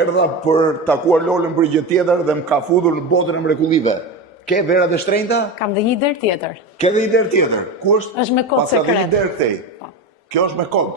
erdha për takuar Lolën për gjë tjetër dhe më ka futur në botën e mrekullive. Ke verat e shtrenjta? Kam dhe një der tjetër. Ke dhe një der tjetër. Ku është? Është me kod sekret. Pas ka dhe një der këtej. Kjo është me kod.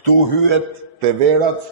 Këtu hyet të verat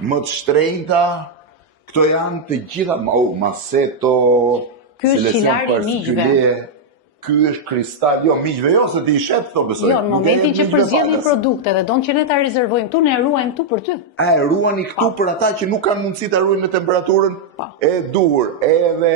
më të shtrenjta, këto janë të gjitha, Maseto, Ky është qilari i miqve. Ky është kristal, jo, miqve jo, se ti i shet këto besoj. Jo, në momentin që përzjedhin produkte dhe donë që ne ta rezervojmë këtu, ne ruajmë këtu për ty. E ruani këtu për ata që nuk kanë mundësi ta ruajnë në temperaturën e duhur, edhe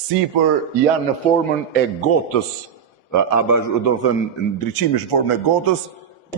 sipër janë në formën e gotës, do të thënë ndriçimi në formën e gotës,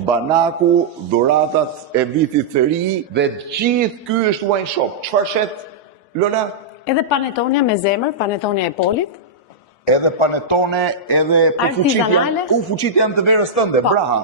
banaku, dhuratat e vitit të ri dhe gjithë ky është wine shop. Çfarë shet, Lola? Edhe panetonia me zemër, panetonia e Polit. Edhe panetone, edhe fuqit janë të verës tënde, braha.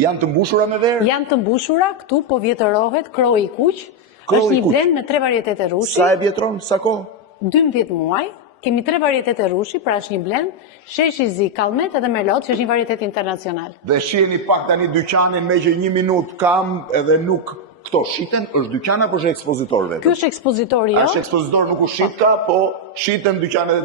Janë të mbushura me verë? Janë të mbushura, këtu po vjetërohet kroi i kuq. Është një blend me 3 varietete rushi. Sa e vjetron, sa kohë? 12 muaj. Kemi 3 varietete rushi, pra është një blend, sheshi zi, kalmet edhe merlot, që është një varietet internacional. Dhe shiheni pak tani dyqanin me që 1 minutë kam edhe nuk këto shiten, është dyqan apo është ekspozitor vetëm? Ky është ekspozitori, jo? Është ekspozitor, nuk u shit ka, po shiten dyqanet e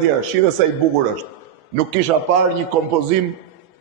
tjera. Shite sa i bukur është. Nuk kisha parë një kompozim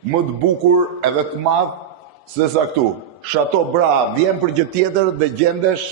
më të bukur edhe të madh se sa këtu. Chateau Bra vjen për gjë tjetër dhe gjendesh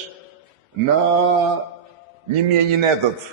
në 1001 netët.